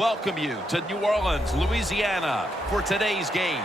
welcome you to New Orleans, Louisiana for today's game.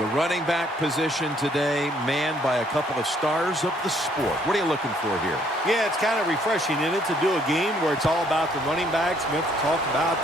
The running back position today manned by a couple of stars of the sport. What are you looking for here? Yeah, it's kind of refreshing in it to do a game where it's all about the running backs. We have to talk about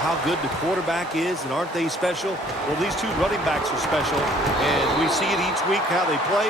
how good the quarterback is, and aren't they special? Well, these two running backs are special, and we see it each week how they play,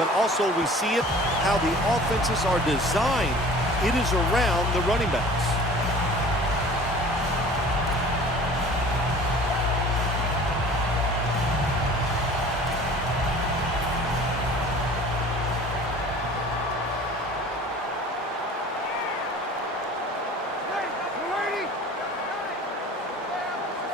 but also we see it how the offenses are designed. It is around the running backs.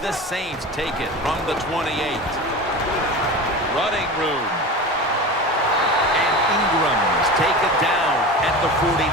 The Saints take it from the 28. Running room. And Ingram's take it down at the 49.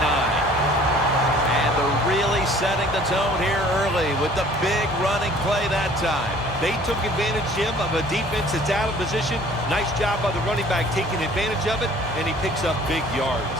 And they're really setting the tone here early with the big running play that time. They took advantage, Jim, of a defense that's out of position. Nice job by the running back taking advantage of it, and he picks up big yards.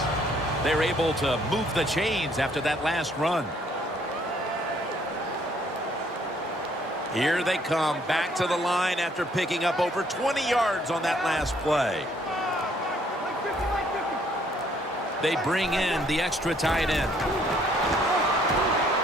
They're able to move the chains after that last run. Here they come back to the line after picking up over 20 yards on that last play. They bring in the extra tight end.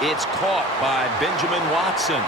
It's caught by Benjamin Watson.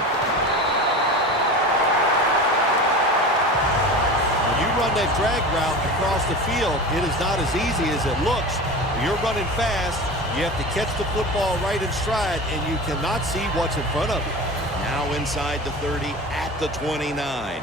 When you run that drag route across the field, it is not as easy as it looks. When you're running fast, you have to catch the football right in stride, and you cannot see what's in front of you. Now inside the 30 at the 29.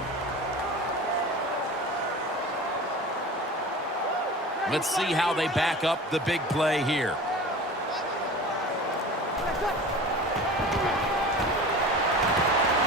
Let's see how they back up the big play here.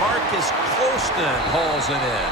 Marcus Colston hauls it in.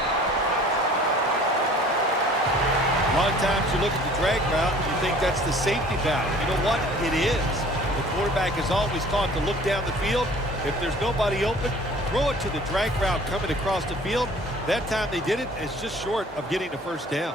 A lot of times you look at the drag route and you think that's the safety valve. You know what? It is. The quarterback is always taught to look down the field. If there's nobody open, throw it to the drag route coming across the field. That time they did it, it's just short of getting the first down.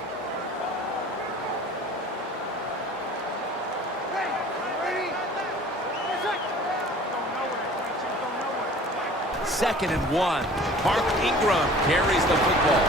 Second and 1. Mark Ingram carries the football.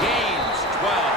Gains 12.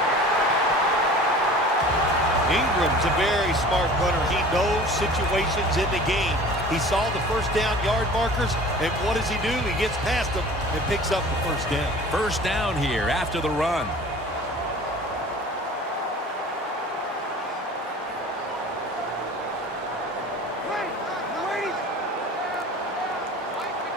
Ingram's a very smart runner. He knows situations in the game. He saw the first down yard markers, and what does he do? He gets past them and picks up the first down. First down here after the run.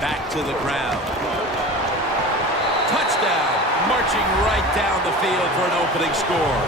Back to the ground. Touchdown. Marching right down the field for an opening score.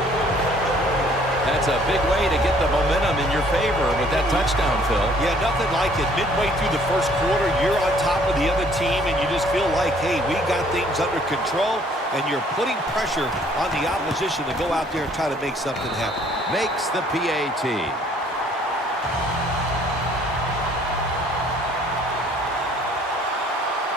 That's a big way to get the momentum in your favor with that touchdown, Phil. Yeah, nothing like it. Midway through the first quarter, you're on top of the other team, and you just feel like, hey, we got things under control, and you're putting pressure on the opposition to go out there and try to make something happen. Makes the PAT.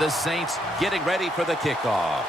The Saints getting ready for the kickoff.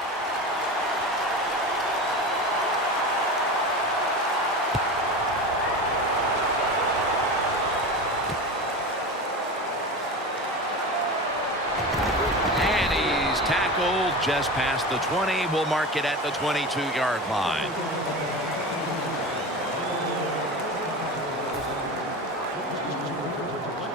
And he's tackled just past the 20. We'll mark it at the 22-yard line.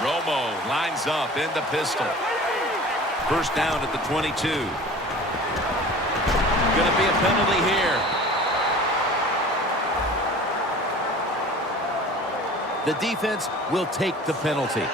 Romo lines up in the pistol. First down at the 22. Going to be a penalty here. The defense will take the penalty.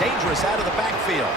Dangerous out of the backfield.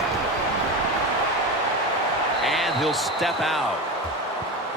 And he'll step out.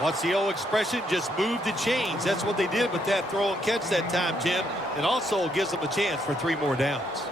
What's the old expression? Just move the chains. That's what they did with that throw and catch that time, Jim. And also gives them a chance for 3 more downs.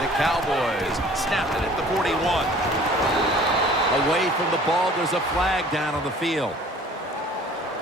The Cowboys snap it at the 41. Away from the ball, there's a flag down on the field.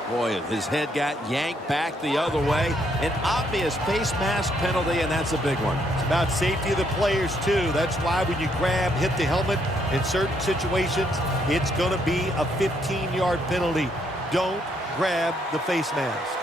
Boy, his head got yanked back the other way. An obvious face mask penalty, and that's a big one. It's about safety of the players, too. That's why when you grab, hit the helmet in certain situations, it's going to be a 15-yard penalty. Don't grab the face mask.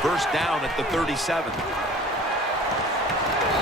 First down at the 37.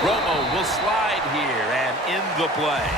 Romo will slide here and in the play.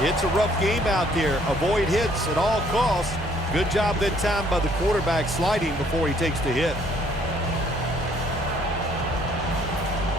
It's a rough game out there. Avoid hits at all costs. Good job that time by the quarterback sliding before he takes the hit.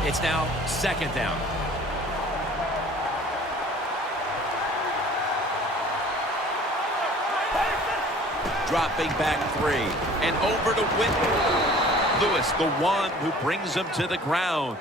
It's now second down. Dropping back 3 and over to Whitten. Lewis, the one who brings him to the ground.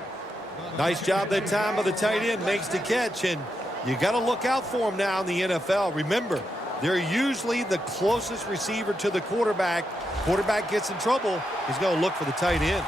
Nice job that time by the tight end. Makes the catch, and you got to look out for him now in the NFL. Remember, they're usually the closest receiver to the quarterback. Quarterback gets in trouble, he's going to look for the tight end.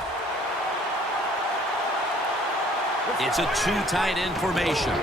It's a 2 tight end formation.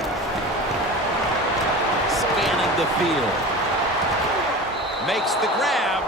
Scanning the field. Makes the grab.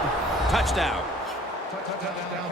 Touchdown.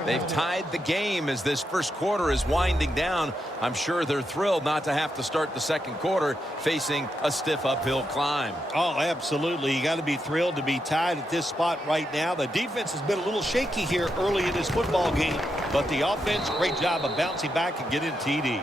They've tied the game as this first quarter is winding down. I'm sure they're thrilled not to have to start the second quarter facing a stiff uphill climb. Oh, absolutely. You got to be thrilled to be tied at this spot right now. The defense has been a little shaky here early in this football game, but the offense, great job of bouncing back and getting TD.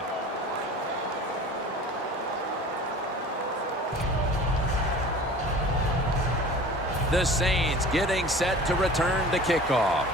The Saints getting set to return to kickoff.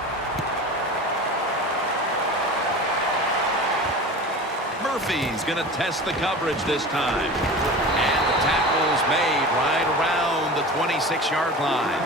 Murphy's going to test the coverage this time. And the tackle's made right around the 26-yard line.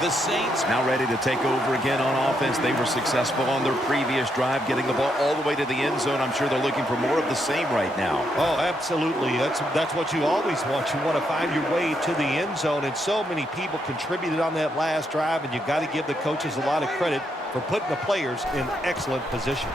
The Saints now ready to take over again on offense. They were successful on their previous drive, getting the ball all the way to the end zone. I'm sure they're looking for more of the same right now. Oh, absolutely. That's what you always want. You want to find your way to the end zone, and so many people contributed on that last drive, and you've got to give the coaches a lot of credit for putting the players in excellent position.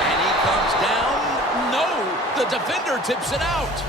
And he comes down. No, the defender tips it out.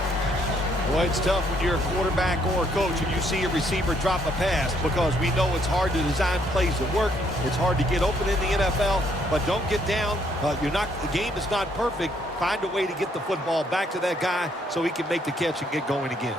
Well, it's tough when you're a quarterback or a coach and you see a receiver drop a pass, because we know it's hard to design plays that work. It's hard to get open in the NFL, but don't get down. The game is not perfect. Find a way to get the football back to that guy so he can make the catch and get going again.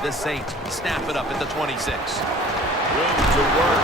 The Saints snap it up at the 26. Room to work.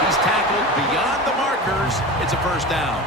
He's tackled beyond the markers. It's a first down.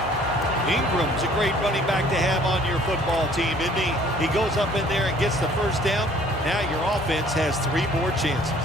Ingram's a great running back to have on your football team, isn't he? He goes up in there and gets the first down. Now your offense has 3 more chances.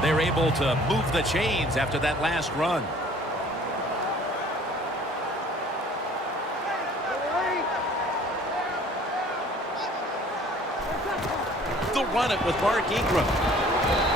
They're able to move the chains after that last run. They'll run it with Mark Ingram.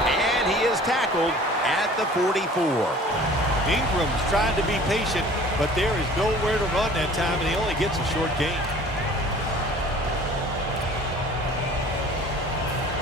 And he is tackled at the 44. Ingram's trying to be patient, but there is nowhere to run that time, and he only gets a short gain.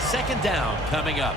Second down coming up.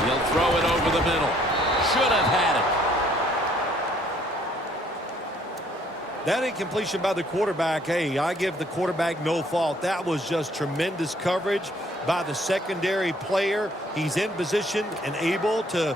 He'll throw it over the middle. Should have had it. That incompletion by the quarterback, hey, I give the quarterback no fault. That was just tremendous coverage by the secondary player. He's in position and able to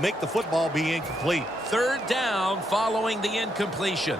make the football be incomplete. Third down following the incompletion.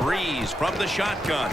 Breeze from the shotgun.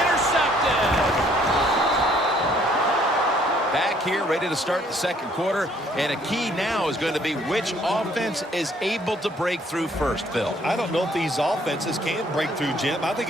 Intercepted. Back here, ready to start the second quarter. And a key now is going to be which offense is able to break through first, Phil. I don't know if these offenses can break through, Jim. I think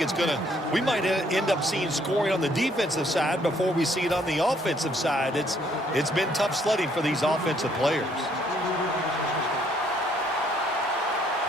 we might end up seeing scoring on the defensive side before we see it on the offensive side. It's been tough sledding for these offensive players.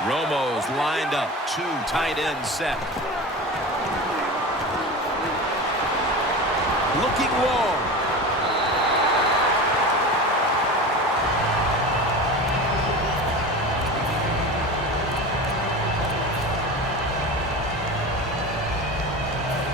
Romo's lined up, 2 tight ends set. Looking long.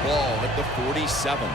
Ball at the 47.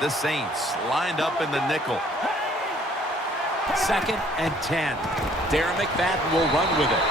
The Saints lined up in the nickel. 2nd and 10. Darren McFadden will run with it.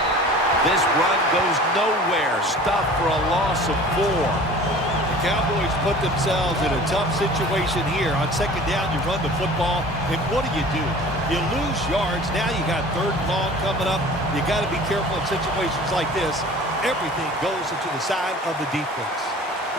This run goes nowhere. Stuffed for a loss of 4. The Cowboys put themselves in a tough situation here. On 2nd down, you run the football, and what do? You lose yards. Now you got 3rd and long coming up. You got to be careful in situations like this. Everything goes into the side of the defense.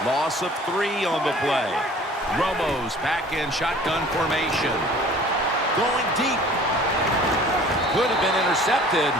Loss of 3 on the play. Romo's back in shotgun formation. Going deep. Could have been intercepted.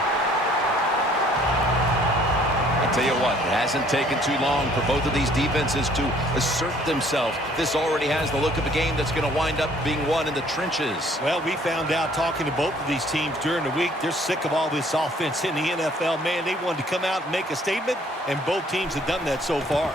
I'll tell you what, it hasn't taken too long for both of these defenses to assert themselves. This already has the look of a game that's going to wind up being won in the trenches. Well, we found out talking to both of these teams during the week, they're sick of all this offense in the NFL. Man, they wanted to come out and make a statement, and both teams have done that so far.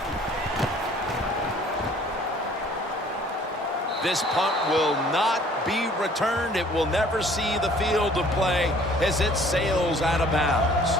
This punt will not be returned. It will never see the field of play as it sails out of bounds.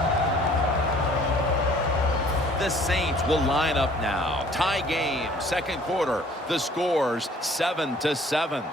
The Saints will line up now. Tie game, second quarter. The score's 7-7.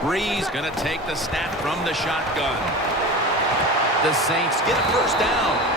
Breeze going to take the snap from the shotgun. The Saints get a first down.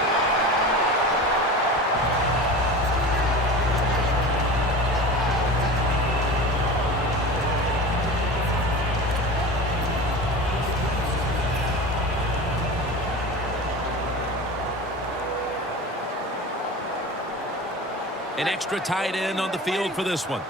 An extra tight end on the field for this one.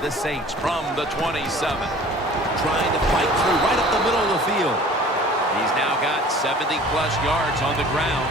The Saints from the 27. Trying to fight through right up the middle of the field. He's now got 70-plus yards on the ground.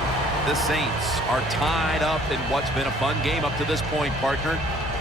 The Saints are tied up in what's been a fun game up to this point, partner.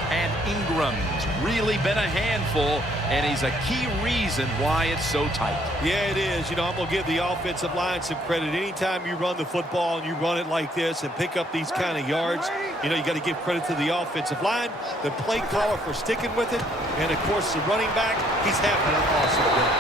And Ingram's really been a handful, and he's a key reason why it's so tight. Yeah, it is. You know, I'm going to give the offensive line some credit. Anytime you run the football and you run it like this and pick up these kind of yards, you know, you got to give credit to the offensive line, the play caller for sticking with it, and, of course, the running back, he's having an awesome day.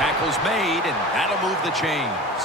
Tackle's made, and that'll move the chains.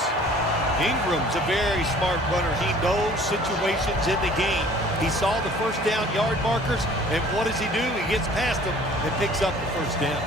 Ingram's a very smart runner. He knows situations in the game. He saw the first down yard markers, and what does he do? He gets past them and picks up the first down.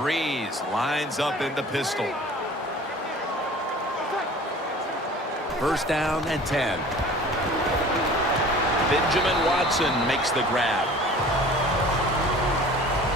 Breeze lines up in the pistol. First down and 10. Benjamin Watson makes the grab.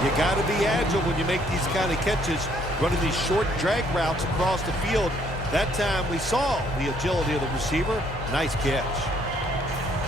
You got to be agile when you make these kind of catches, running these short drag routes across the field. That time we saw the agility of the receiver. Nice catch.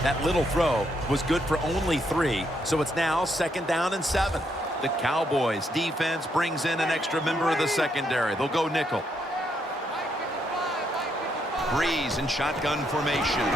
That little throw was good for only 3, so it's now 2nd down and 7. The Cowboys defense brings in an extra member of the secondary. They'll go nickel. Breeze in shotgun formation.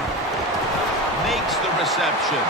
Makes the reception.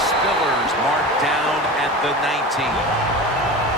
Spillers marked down at the 19.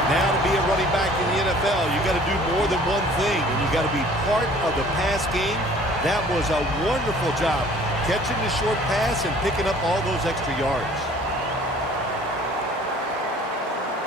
Now to be a running back in the NFL, you got to do more than one thing, and you got to be part of the pass game. That was a wonderful job, catching the short pass and picking up all those extra yards.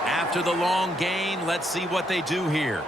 After the long gain, let's see what they do here.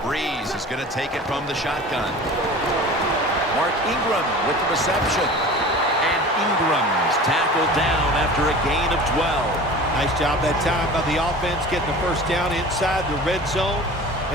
Breeze is going to take it from the shotgun. Mark Ingram with the reception. Ingram's tackled down after a gain of 12. Nice job that time by the offense getting the first down inside the red zone.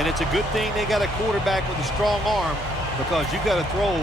And it's a good thing they got a quarterback with a strong arm, because you got to throw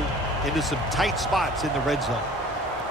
into some tight spots in the red zone.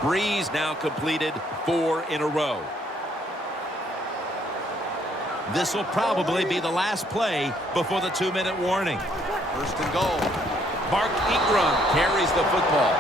Breeze now completed 4 in a row. This will probably be the last play before the 2-minute warning. First and goal. Mark Ingram carries the football.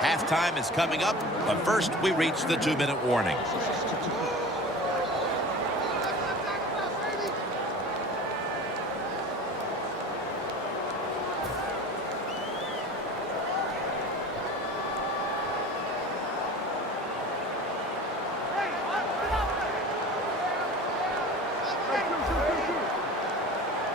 Halftime is coming up, but first we reach the 2-minute warning.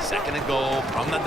Second and goal from the 9.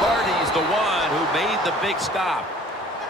Barty's the one who made the big stop.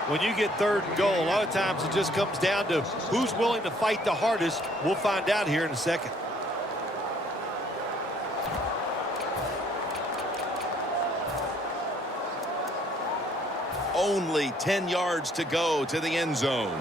When you get third and goal, a lot of times it just comes down to who's willing to fight the hardest. We'll find out here in a second. Only 10 yards to go to the end zone.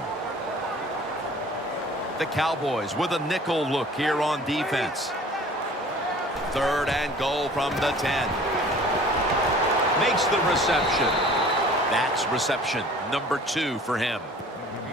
The Cowboys with a nickel look here on defense. Third and goal from the 10. Makes the reception. That's reception number 2 for him.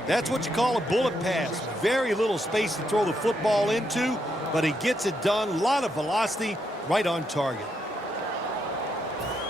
That's what you call a bullet pass. Very little space to throw the football into, but he gets it done. A lot of velocity, right on target.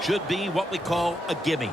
Should be what we call a gimme.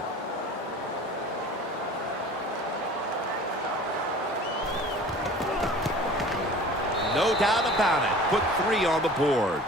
No doubt about it. Put 3 on the board.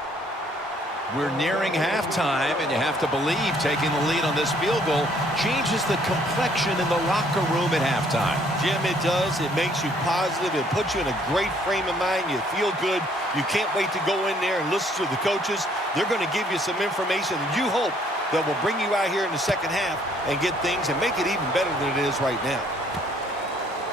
We're nearing halftime, and you have to believe taking the lead on this field goal changes the complexion in the locker room at halftime. Jim, it does. It makes you positive. It puts you in a great frame of mind. You feel good. You can't wait to go in there and listen to the coaches. They're going to give you some information that you hope that will bring you out here in the second half and get things and make it even better than it is right now.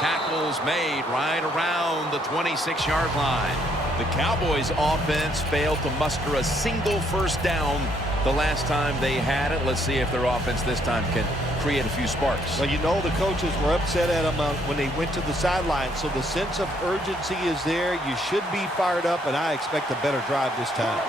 Tackles made right around the 26-yard line. The Cowboys offense failed to muster a single first down the last time they had it. Let's see if their offense this time can create a few sparks. Well, you know the coaches were upset at them when they went to the sideline, so the sense of urgency is there. You should be fired up, and I expect a better drive this time.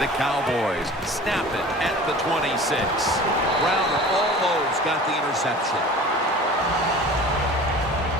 The Cowboys snap it at the 26. Browner almost got the interception.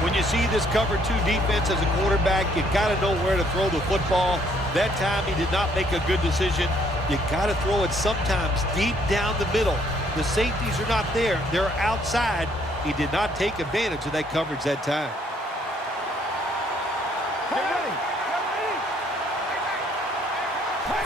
When you see this cover 2 defense as a quarterback, you got to know where to throw the football. That time he did not make a good decision. You got to throw it sometimes deep down the middle. The safeties are not there. They're outside. He did not take advantage of that coverage that time.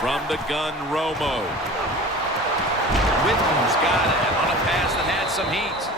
From the gun, Romo. Witten's got it on a pass that had some heat.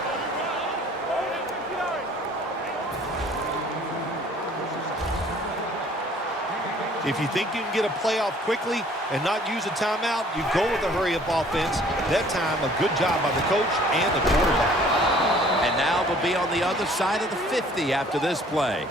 If you think you can get a playoff quickly and not use a timeout, you go with a hurry-up offense. That time, a good job by the coach and the quarterback. And now they'll be on the other side of the 50 after this play.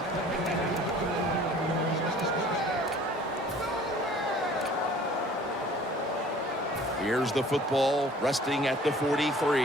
Here's the football resting at the 43.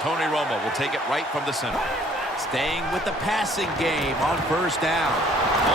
Tony Romo will take it right from the center. Staying with the passing game on first down.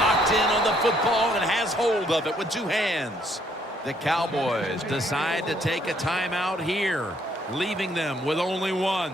Locked in on the football and has hold of it with 2 hands. The Cowboys decide to take a timeout here, leaving them with only 1.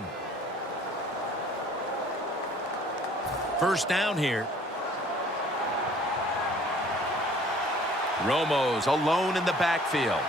First down here. Romo's alone in the backfield.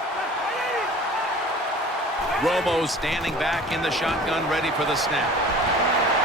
Romo standing back in the shotgun, ready for the snap.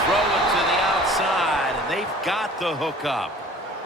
Throw it to the outside, and they've got the hook up.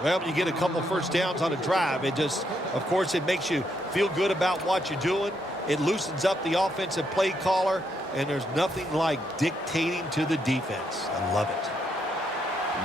Well, you get a couple first downs on a drive. It just, of course, it makes you feel good about what you're doing. It loosens up the offensive play caller, and there's nothing like dictating to the defense. I love it.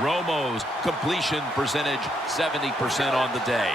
Romo's completion percentage, 70% on the day.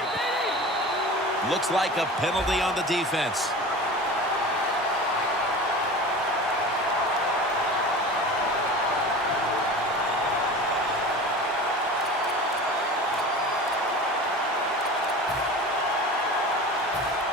Looks like a penalty on the defense.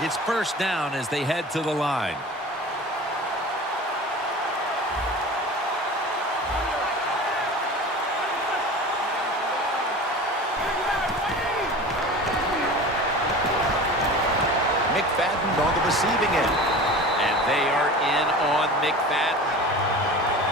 It's first down as they head to the line. McFadden on the receiving end. And they are in on McFadden.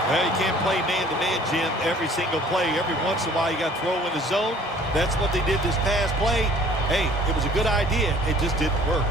Well, you can't play man-to-man, Jim, every single play. Every once in a while, you got to throw in the zone. That's what they did this past play. Hey, it was a good idea. It just didn't work.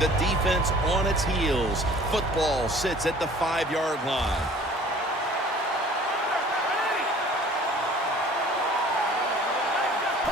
The defense on its heels. Football sits at the 5-yard line.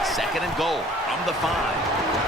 Second and goal from the 5.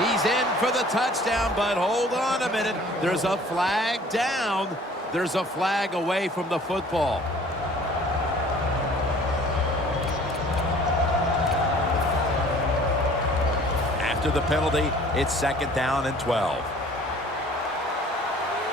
He's in for the touchdown, but hold on a minute. There's a flag down. There's a flag away from the football. After the penalty, it's second down and 12.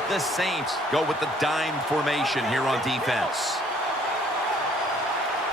The Saints go with the dime formation here on defense.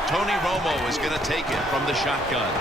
Tony Romo is going to take it from the shotgun.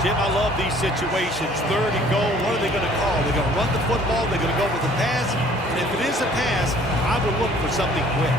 Jim, I love these situations. Third and goal, what are they going to call? They're going to run the football, they're going to go with the pass, and if it is a pass, I would look for something quick.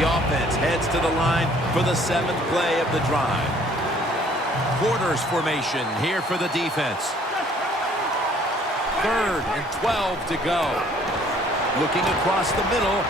The offense heads to the line for the 7th play of the drive. Quarters formation here for the defense. Third and 12 to go. Looking across the middle.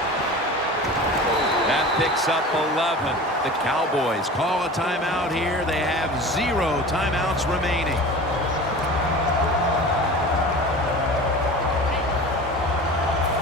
That picks up 11. The Cowboys call a timeout here. They have 0 timeouts remaining.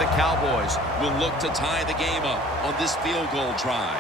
The Cowboys will look to tie the game up on this field goal drive.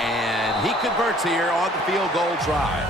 And he converts here on the field goal drive.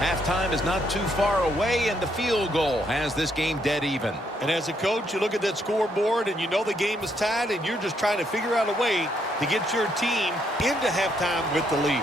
Halftime is not too far away, and the field goal has this game dead even. And as a coach, you look at that scoreboard, and you know the game is tied, and you're just trying to figure out a way to get your team into halftime with the lead.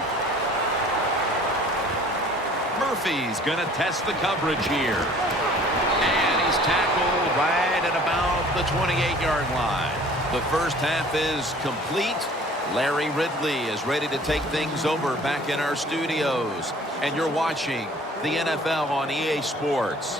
Murphy's going to test the coverage here. And he's tackled right at about the 28-yard line. The first half is complete. Larry Ridley is ready to take things over back in our studios. And you're watching the NFL on EA Sports.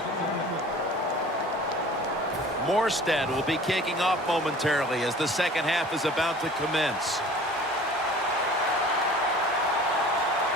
Morstead will be kicking off momentarily as the second half is about to commence.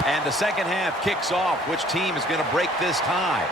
And the second half kicks off. Which team is going to break this tie?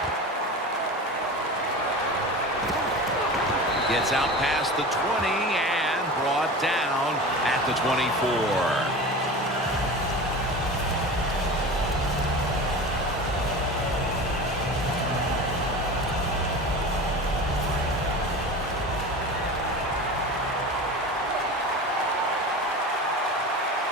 Gets out past the 20 and brought down at the 24.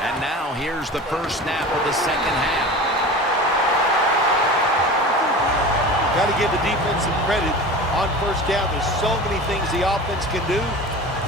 And now here's the first snap of the second half. Got to give the defense some credit on first down. There's so many things the offense can do.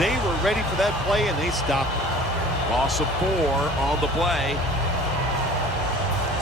They were ready for that play, and they stopped it. Loss of 4 on the play.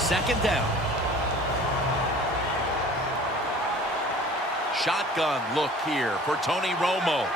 Second down. Shotgun look here for Tony Romo.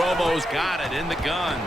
Romo's got it in the gun.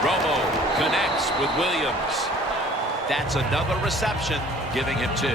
Romo connects with Williams. That's another reception, giving him 2.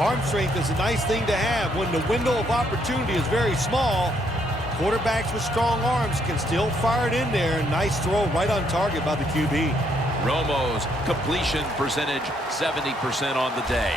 Arm strength is a nice thing to have when the window of opportunity is very small. Quarterbacks with strong arms can still fire it in there. Nice throw right on target by the QB. Romo's completion percentage 70% on the day.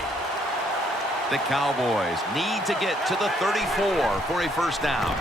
The Cowboys need to get to the 34 for a first down.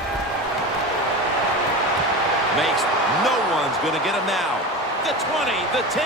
Makes no one's going to get him now. The 20, the 10,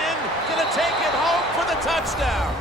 going to take it home for the touchdown.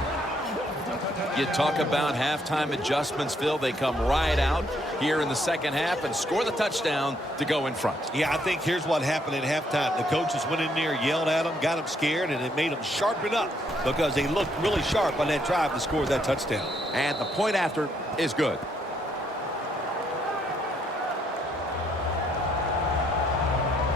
You talk about halftime adjustments, Phil. They come right out here in the second half and score the touchdown to go in front. Yeah, I think here's what happened at halftime. The coaches went in there, yelled at them, got them scared, and it made them sharpen up because they looked really sharp on that drive to score that touchdown. And the point after is good.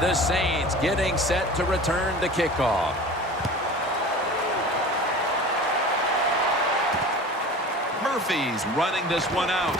The Saints getting set to return the kickoff. Murphy's running this one out.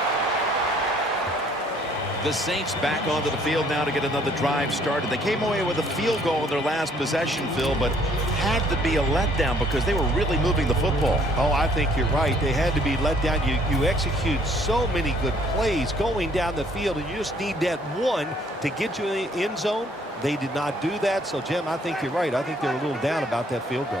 The Saints back onto the field now to get another drive started. They came away with a field goal in their last possession, Phil, but had to be a letdown because they were really moving the football. Oh, I think you're right. They had to be let down. You execute so many good plays going down the field, and you just need that one to get you in the end zone. They did not do that. So, Jim, I think you're right. I think they were a little down about that field goal.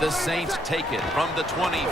The Saints take it from the 23.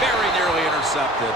Very nearly intercepted.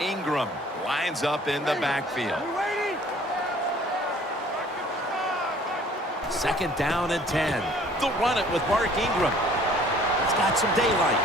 Ingram lines up in the backfield. Second down and 10. They'll run it with Mark Ingram. It's got some daylight.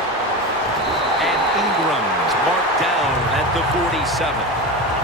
And Ingram's marked down at the 47.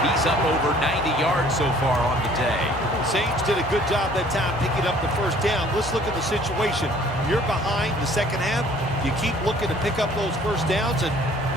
He's up over 90 yards so far on the day. Saints did a good job that time picking up the first down. Let's look at the situation. You're behind the second half. You keep looking to pick up those first downs, and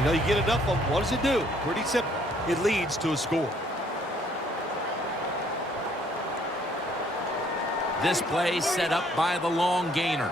you get enough of them. What does it do? Pretty simple. It leads to a score. This play set up by the long gainer.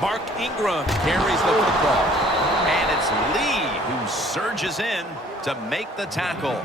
Mark Ingram carries the football. And it's Lee who surges in to make the tackle.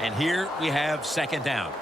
And here we have second down.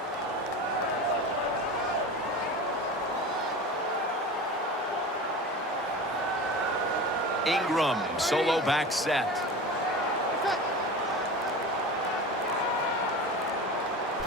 Ingram, solo back set.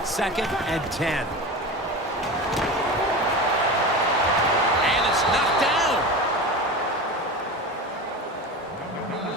Second and 10. And it's knocked down.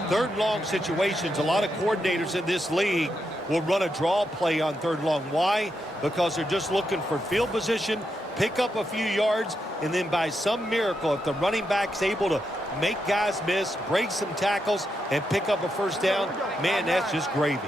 Third and long situations, a lot of coordinators in this league will run a draw play on third and long. Why? Because they're just looking for field position, pick up a few yards, and then by some miracle, if the running back's able to make guys miss, break some tackles, and pick up a first down, man, that's just gravy.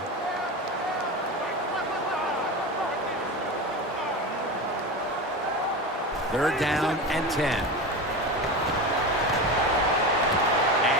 Third down and 10.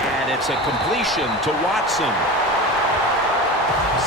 And it's a completion to Watson.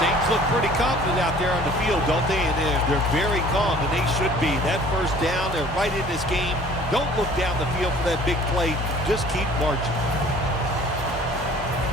Saints look pretty confident out there on the field, don't they? And they're very calm, and they should be. That first down, they're right in this game. Don't look down the field for that big play. Just keep marching.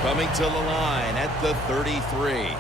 Coming to the line at the 33.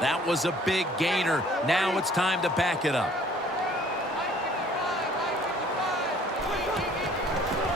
That was a big gainer. Now it's time to back it up.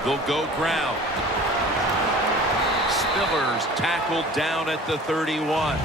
They'll go ground. Spiller's tackled down at the 31.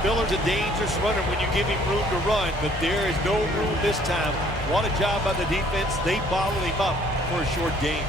Spiller's a dangerous runner when you give him room to run, but there is no room this time. What a job by the defense. They bottled him up for a short gain.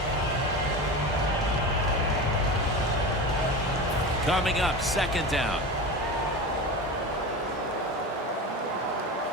Coming up, second down.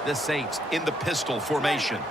The Saints in the pistol formation.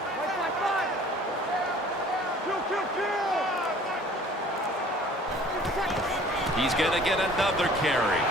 He's going to get another carry.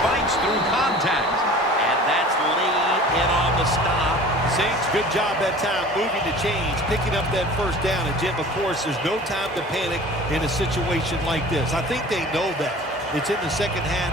Fights through contact. And that's Lee in on the stop. Saints, good job that time moving the chains, picking up that first down. And, Jim, of course, there's no time to panic in a situation like this. I think they know that. It's in the second half.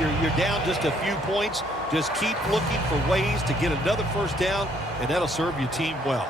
You're down just a few points. Just keep looking for ways to get another first down, and that'll serve your team well.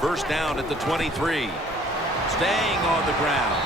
First down at the 23. Staying on the ground.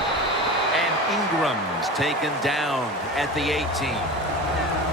And Ingram's taken down at the 18.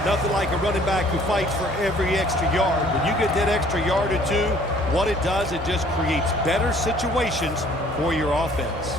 Nothing like a running back who fights for every extra yard. When you get that extra yard or two, what it does, it just creates better situations for your offense.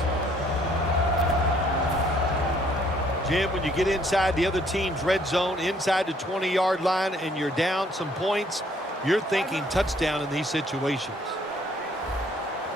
Jim, when you get inside the other team's red zone, inside the 20-yard line, and you're down some points, you're thinking touchdown in these situations.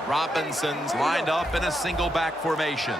Robinson's lined up in a single back formation.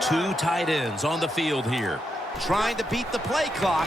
Two tight ends on the field here. Trying to beat the play clock.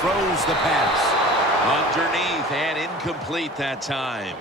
Throws the pass. Underneath and incomplete that time.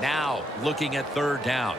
Now looking at third down.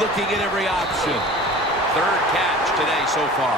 Looking at every option. Third catch today so far.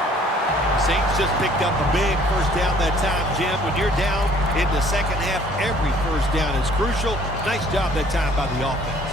Saints just picked up a big first down that time, Jim. When you're down in the second half, every first down is crucial. Nice job that time by the offense.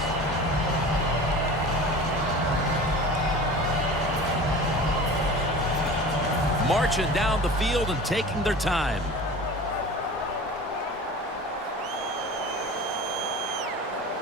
Marching down the field and taking their time.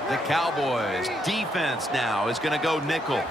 The Cowboys defense now is going to go nickel.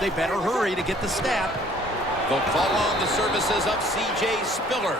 They better hurry to get the snap. They'll call on the services of C.J. Spiller.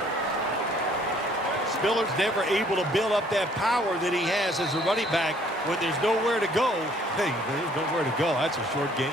Spiller's never able to build up that power that he has as a running back when there's nowhere to go. Hey, there's nowhere to go. That's a short game.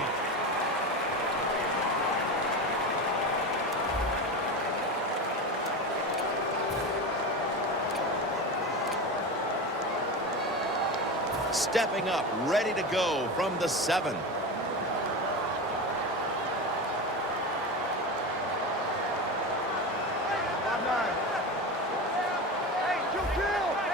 Stepping up, ready to go from the 7.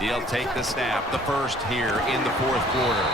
He'll take the snap, the first here in the fourth quarter.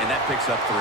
And that picks up 3.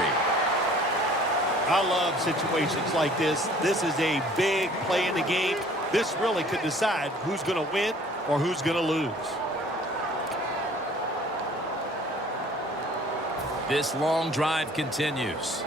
I love situations like this. This is a big play in the game. This really could decide who's going to win or who's going to lose. This long drive continues.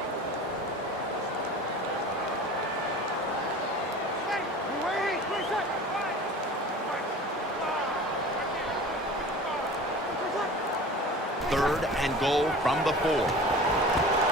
Third and goal from the 4.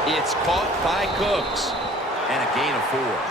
It's caught by Cooks. And a gain of 4.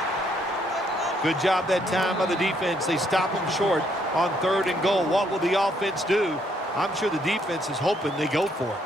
Good job that time by the defense. They stop them short on third and goal. What will the offense do? I'm sure the defense is hoping they go for it.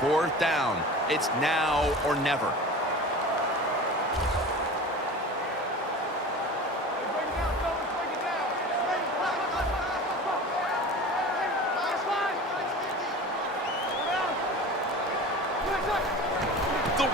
Fourth down. It's now or never.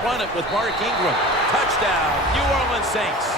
Run it with Mark Ingram. Touchdown, New Orleans Saints.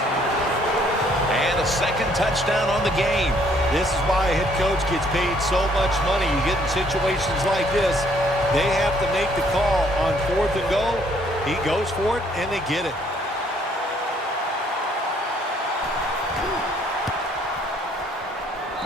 And a second touchdown on the game. This is why a head coach gets paid so much money. You get in situations like this, they have to make the call on fourth and goal. He goes for it, and they get it.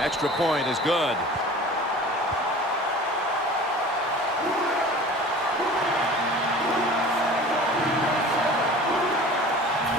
Extra point is good.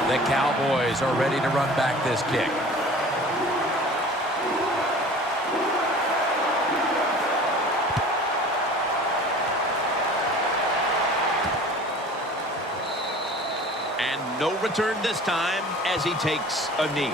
The Cowboys are ready to run back this kick. And no return this time as he takes a knee.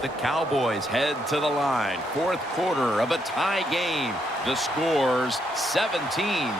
The Cowboys head to the line. Fourth quarter of a tie game. The score's 17-17.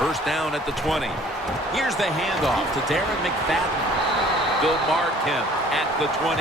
First down at the 20. Here's the handoff to Darren McFadden. They'll mark him at the 22.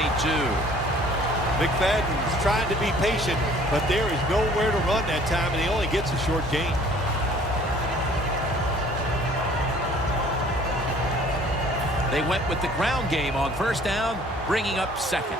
McFadden's trying to be patient, but there is nowhere to run that time, and he only gets a short gain. They went with the ground game on first down, bringing up second.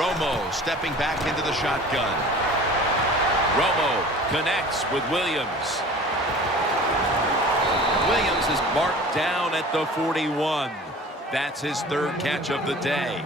Romo stepping back into the shotgun. Romo connects with Williams. Williams is marked down at the 41. That's his third catch of the day.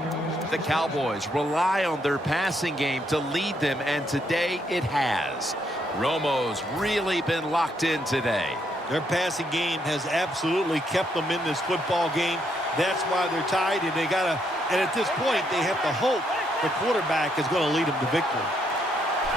The Cowboys rely on their passing game to lead them, and today it has. Romo's really been locked in today. Their passing game has absolutely kept them in this football game. That's why they're tied, and at this point, they have to hope the quarterback is going to lead them to victory.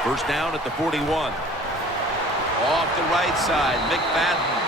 First down at the 41. Off the right side, McFadden.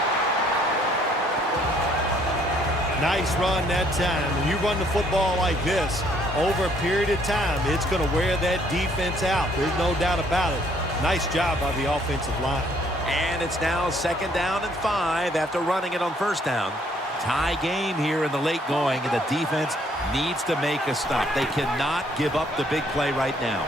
Nice run that time. When you run the football like this, over a period of time, it's going to wear that defense out. There's no doubt about it. Nice job by the offensive line. And it's now 2nd down and 5 after running it on first down. Tie game here in the late going, and the defense needs to make a stop. They cannot give up the big play right now.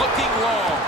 Looking long.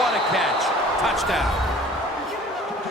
What a catch. Touchdown.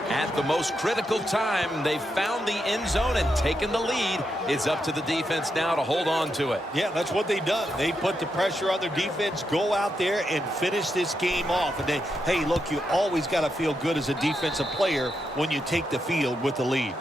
At the most critical time, they've found the end zone and taken the lead. It's up to the defense now to hold on to it. Yeah, that's what they've done. They put the pressure on their defense, go out there and finish this game off. And hey, look, you always got to feel good as a defensive player when you take the field with the lead.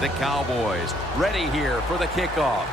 The Cowboys ready here for the kickoff.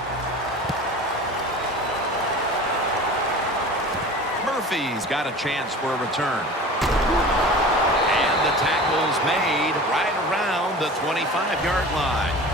Murphy's got a chance for a return. And the tackle's made right around the 25-yard line.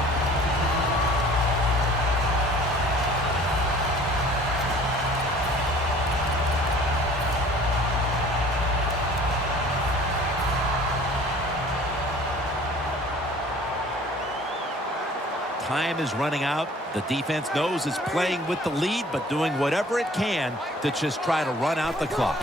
Time is running out. The defense knows it's playing with the lead, but doing whatever it can to just try to run out the clock.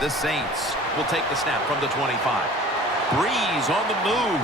The Saints will take the snap from the 25. Breeze on the move.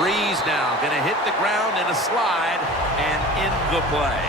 Breeze now going to hit the ground in a slide and in the play.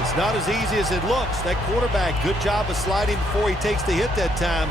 It's not as easy as it looks. That quarterback, good job of sliding before he takes the hit that time.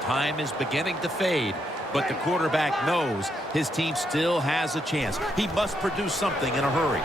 Time is beginning to fade, but the quarterback knows his team still has a chance. He must produce something in a hurry.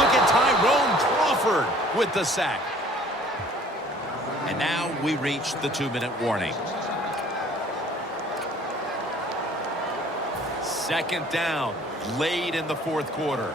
Look at Tyrone Crawford with the sack. And now we reach the 2-minute warning. 2nd down, late in the 4th quarter.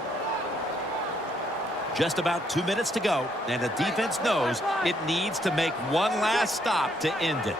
Just about 2 minutes to go, and the defense knows it needs to make one last stop to end it.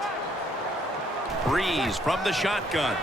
Breeze from the shotgun.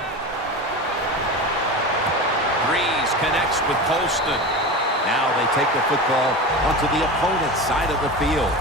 Breeze connects with Colston. Now they take the football onto the opponent's side of the field.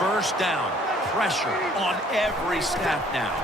First down, pressure on every snap now.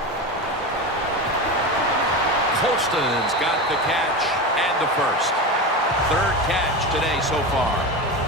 Colston's got the catch and the first. 3rd catch today so far.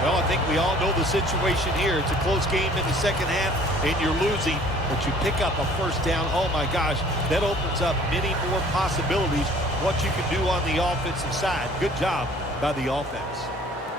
Well, I think we all know the situation here. It's a close game in the second half, and you're losing, but you pick up a first down. Oh, my gosh, that opens up many more possibilities what you can do on the offensive side. Good job by the offense.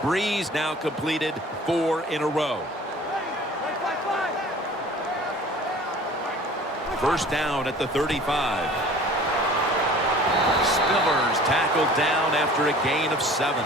Breeze now completed 4 in a row. First down at the 35. Spiller's tackled down after a gain of 7.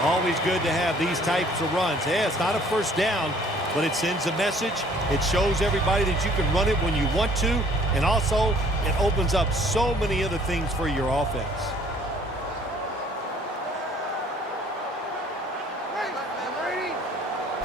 Always good to have these types of runs. Hey, it's not a first down, but it sends a message. It shows everybody that you can run it when you want to, and also it opens up so many other things for your offense.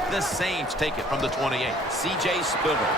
The Saints take it from the 28. C.J. Spiller.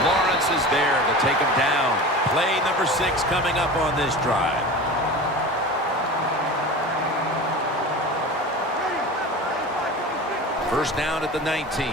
Lawrence is there to take him down. Play number 6 coming up on this drive. First down at the 19.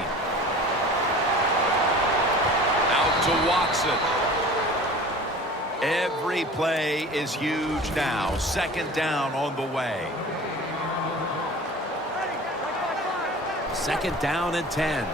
Out to Watson. Every play is huge now. 2nd down on the way. 2nd down and 10.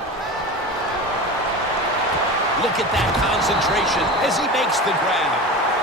Look at that concentration as he makes the grab.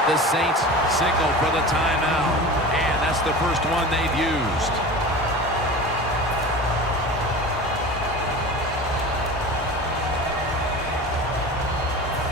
The Saints signal for the timeout, and that's the first one they've used.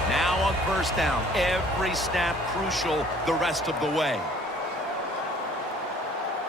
Now on first down, every snap crucial the rest of the way.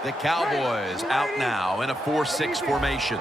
The Cowboys out now in a 4-6 formation.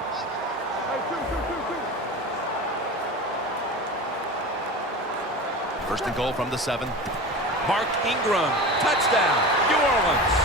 First and goal from the 7. Mark Ingram, touchdown, New Orleans.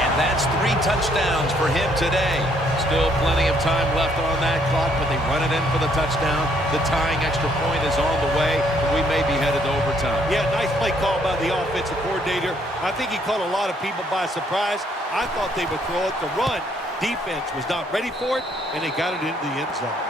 And that's 3 touchdowns for him today. Still plenty of time left on that clock, but they run it in for the touchdown. The tying extra point is on the way, and we may be headed to overtime. Yeah, nice play call by the offensive coordinator. I think he caught a lot of people by surprise. I thought they would throw it. The run defense was not ready for it, and they got it into the end zone.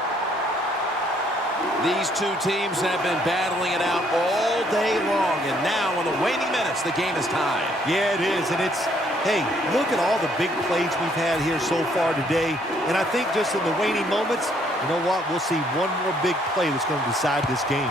These two teams have been battling it out all day long, and now in the waning minutes, the game is tied. Yeah, it is, and it's, hey, look at all the big plays we've had here so far today, and I think just in the waning moments, you know what, we'll see one more big play that's going to decide this game.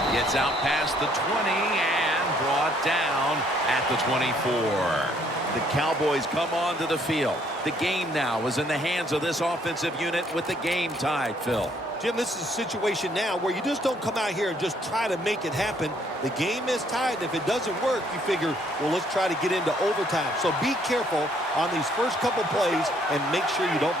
Gets out past the 20 and brought down at the 24. The Cowboys come onto the field. The game now is in the hands of this offensive unit with the game tied, Phil. Jim, this is a situation now where you just don't come out here and just try to make it happen. The game is tied, and if it doesn't work, you figure, well, let's try to get into overtime. So be careful on these first couple plays and make sure you don't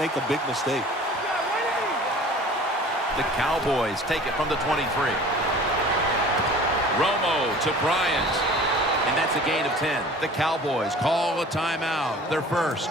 make a big mistake. The Cowboys take it from the 23. Romo to Bryant. And that's a gain of 10. The Cowboys call a timeout. Their first.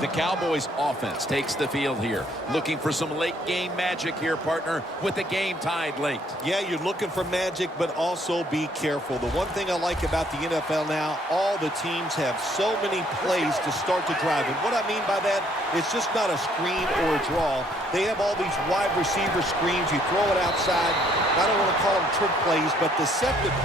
The Cowboys offense takes the field here. Looking for some late game magic here, partner, with the game tied late. Yeah, you're looking for magic, but also be careful. The one thing I like about the NFL now, all the teams have so many plays to start the drive. And what I mean by that, it's just not a screen or a draw. They have all these wide receiver screens. You throw it outside. I don't want to call them trick plays, but deceptive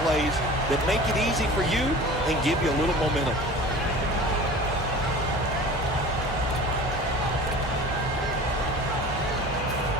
plays that make it easy for you and give you a little momentum.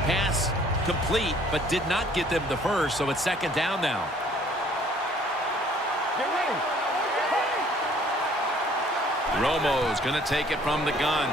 Pass complete, but did not get them the first, so it's second down now. Romo's going to take it from the gun.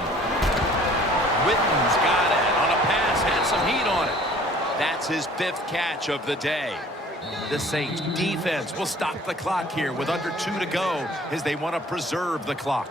Witten's got it on a pass, had some heat on it. That's his 5th catch of the day. The Saints defense will stop the clock here with under 2 to go as they want to preserve the clock.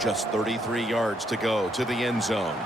Just 33 yards to go to the end zone.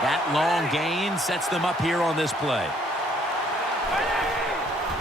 That long gain sets them up here on this play.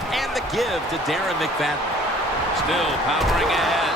And the give to Darren McFadden. Still powering ahead.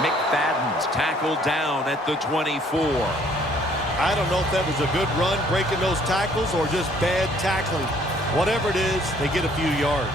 McFadden's tackled down at the 24. I don't know if that was a good run breaking those tackles or just bad tackling. Whatever it is, they get a few yards.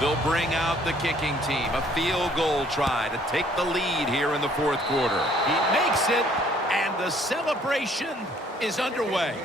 They'll bring out the kicking team. A field goal try to take the lead here in the 4th quarter. He makes it, and the celebration is underway.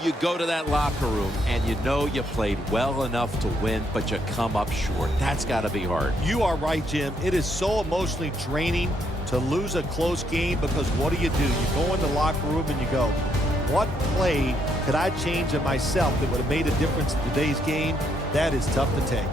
You go to that locker room, and you know you played well enough to win, but you come up short. That's got to be hard. You are right, Jim. It is so emotionally draining to lose a close game because what do? You go in the locker room and you go, what play could I change in myself that would have made a difference in today's game? That is tough to take.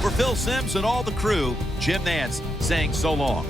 For Phil Simms and all the crew, Jim Nantz saying so long.